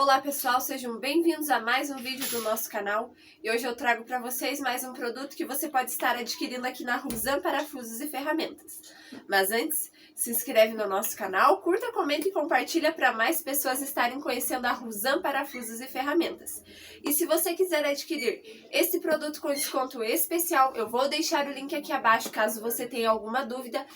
Olá pessoal, sejam bem-vindos a mais um vídeo do nosso canal e hoje eu trago para vocês mais um produto que você pode estar adquirindo aqui na Rusan Parafusos e Ferramentas. Mas antes, se inscreve no nosso canal, curta, comenta e compartilha para mais pessoas estarem conhecendo a Rusan Parafusos e Ferramentas. E se você quiser adquirir esse produto com desconto especial, eu vou deixar o link aqui abaixo caso você tenha alguma dúvida,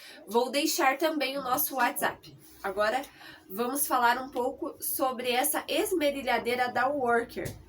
vou deixar também o nosso WhatsApp. Agora, vamos falar um pouco sobre essa esmerilhadeira da Worker.